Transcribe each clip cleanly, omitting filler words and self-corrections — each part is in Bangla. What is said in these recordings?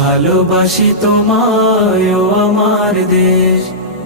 ভালোবাসি তোমায় ও আমার দেশ,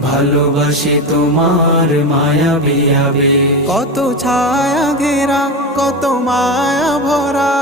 ভালোবাসি তোমার মায়াবী আবেশ। কত ছায়া ঘেরা কত মায়া ভরা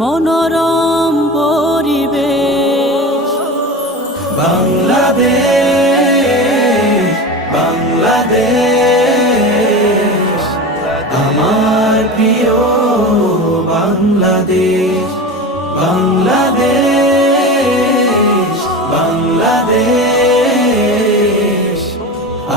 মনোরম পরিবেশ। বাংলাদেশ বাংলাদেশ আমার প্রিয় বাংলাদেশ। বাংলাদেশ বাংলাদেশ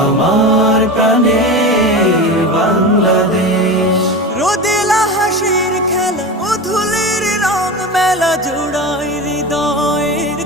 আমার প্রাণের বাংলাদেশ। রোদেলা হাসির খেলা ও ধুলির রং মেলা জোড়ায় হৃদয়ের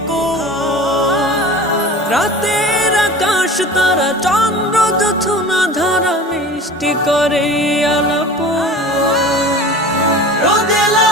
রাতের আকাশ তারা চন্দ্র জোছনা ধারা মিষ্টি করে আলাপ। রোদেলা